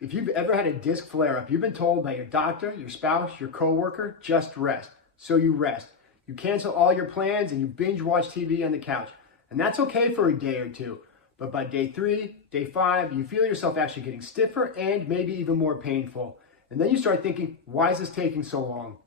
If you've ever had a disc flare-up, you've been told by your doctor, your spouse, your coworker, just rest. So you rest. You cancel all your plans and you binge watch TV on the couch. And that's okay for a day or two. But by day 3, day 5, you feel yourself actually getting stiffer and maybe even more painful. And then you start thinking, why is this taking so long?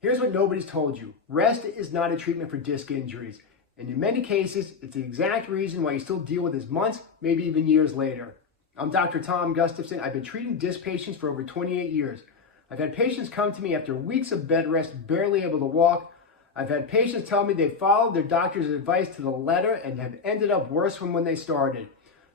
Here's what nobody's told you. Rest is not a treatment for disc injuries. And in many cases, it's the exact reason why you still deal with this months, maybe even years later. I'm Dr. Tom Gustafson. I've been treating disc patients for over 28 years. I've had patients come to me after weeks of bed rest, barely able to walk. I've had patients tell me they followed their doctor's advice to the letter and have ended up worse from when they started.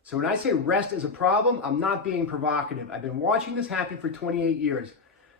So when I say rest is a problem, I'm not being provocative. I've been watching this happen for 28 years.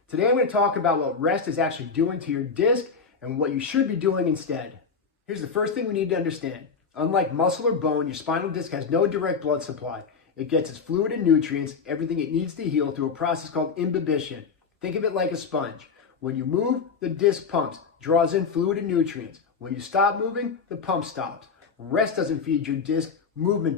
Today I'm going to talk about what rest is actually doing to your disc and what you should be doing instead. Here's the first thing we need to understand. Unlike muscle or bone, your spinal disc has no direct blood supply. It gets its fluid and nutrients, everything it needs to heal, through a process called imbibition. Think of it like a sponge. When you move, the disc pumps, draws in fluid and nutrients. When you stop moving, the pump stops. Rest doesn't feed your disc, movement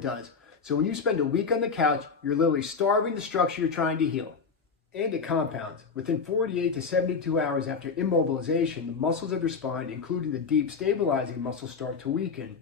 does. So when you spend a week on the couch, you're literally starving the structure you're trying to heal. And it compounds. Within 48 to 72 hours after immobilization, the muscles of your spine, including the deep stabilizing muscles, start to weaken.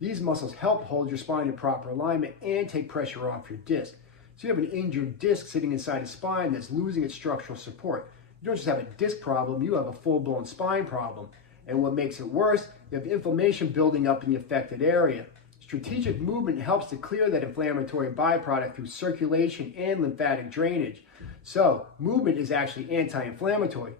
These muscles help hold your spine in proper alignment and take pressure off your disc. So you have an injured disc sitting inside a spine that's losing its structural support. You don't just have a disc problem, you have a full-blown spine problem. And what makes it worse, you have inflammation building up in the affected area. Strategic movement helps to clear that inflammatory byproduct through circulation and lymphatic drainage. So movement is actually anti-inflammatory.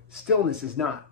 Stillness is not.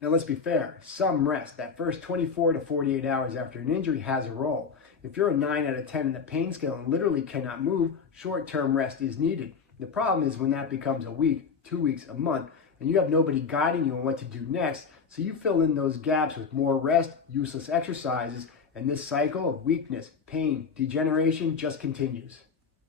Now let's be fair, some rest, that first 24 to 48 hours after an injury, has a role. If you're a 9 out of 10 in the pain scale and literally cannot move, short-term rest is needed. The problem is when that becomes a week, 2 weeks, a month, and you have nobody guiding you on what to do next, so you fill in those gaps with more rest, useless exercises, and this cycle of weakness, pain, degeneration just continues.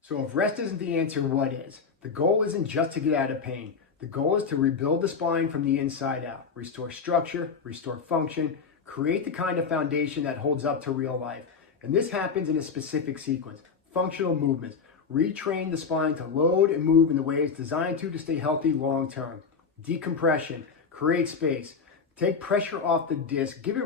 So if rest isn't the answer, what is? The goal isn't just to get out of pain. The goal is to rebuild the spine from the inside out, restore structure, restore function, create the kind of foundation that holds up to real life. And this happens in a specific sequence. Functional movements. Retrain the spine to load and move in the way it's designed to stay healthy long term. Decompression. Create space. Take pressure off the disc. Give it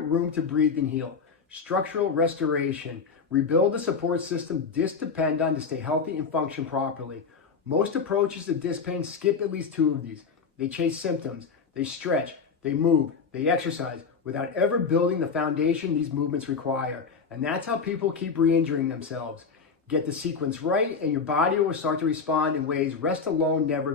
room to breathe and heal. Structural restoration. Rebuild the support system discs depend on to stay healthy and function properly. Most approaches to disc pain skip at least 2 of these. They chase symptoms, they stretch, they move, they exercise, without ever building the foundation these movements require. And that's how people keep re-injuring themselves. Get the sequence right and your body will start to respond in ways rest alone never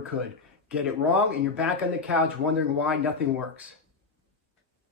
could. Get it wrong and you're back on the couch wondering why nothing works.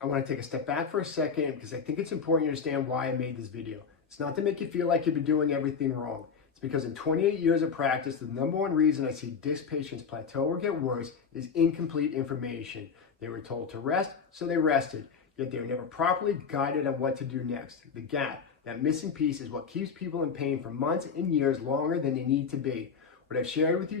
I want to take a step back for a second because I think it's important to understand why I made this video. It's not to make you feel like you've been doing everything wrong. Because in 28 years of practice, the number one reason I see disc patients plateau or get worse is incomplete information. They were told to rest, so they rested, yet they were never properly guided on what to do next. The gap, that missing piece, is what keeps people in pain for months and years longer than they need to be. What I've shared with you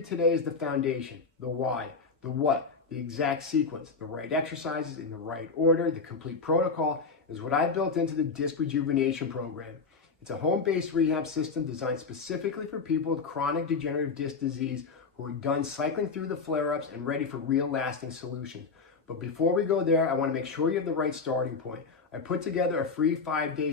today is the foundation, the why, the what, the exact sequence, the right exercises in the right order, the complete protocol is what I built into the disc rejuvenation program. It's a home-based rehab system designed specifically for people with chronic degenerative disc disease who are done cycling through the flare-ups and ready for real lasting solutions. But before we go there, I want to make sure you have the right starting point. I put together a free 5-day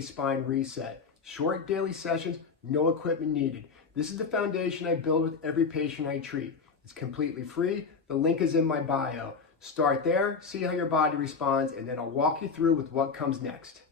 spine reset. Short daily sessions, no equipment needed. This is the foundation I build with every patient I treat. It's completely free. The link is in my bio. Start there, see how your body responds, and then I'll walk you through with what comes next.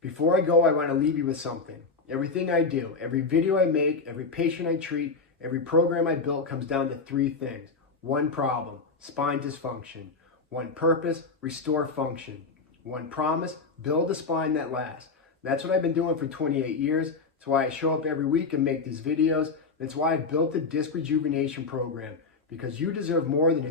Before I go, I want to leave you with something. Everything I do, every video I make, every patient I treat, every program I build comes down to 3 things. 1 problem, spine dysfunction. 1 purpose, restore function. 1 promise, build a spine that lasts. That's what I've been doing for 28 years. That's why I show up every week and make these videos. That's why I built the disc rejuvenation program. Because you deserve more than a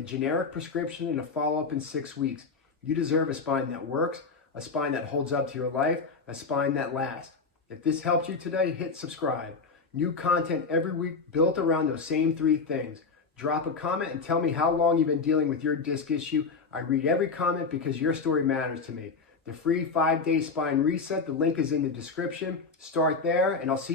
generic prescription and a follow-up in 6 weeks. You deserve a spine that works, a spine that holds up to your life, a spine that lasts. If this helped you today, hit subscribe. New content every week built around those same 3 things. Drop a comment and tell me how long you've been dealing with your disc issue. I read every comment because your story matters to me. The free 5-day spine reset, the link is in the description. Start there and I'll see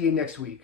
you next week.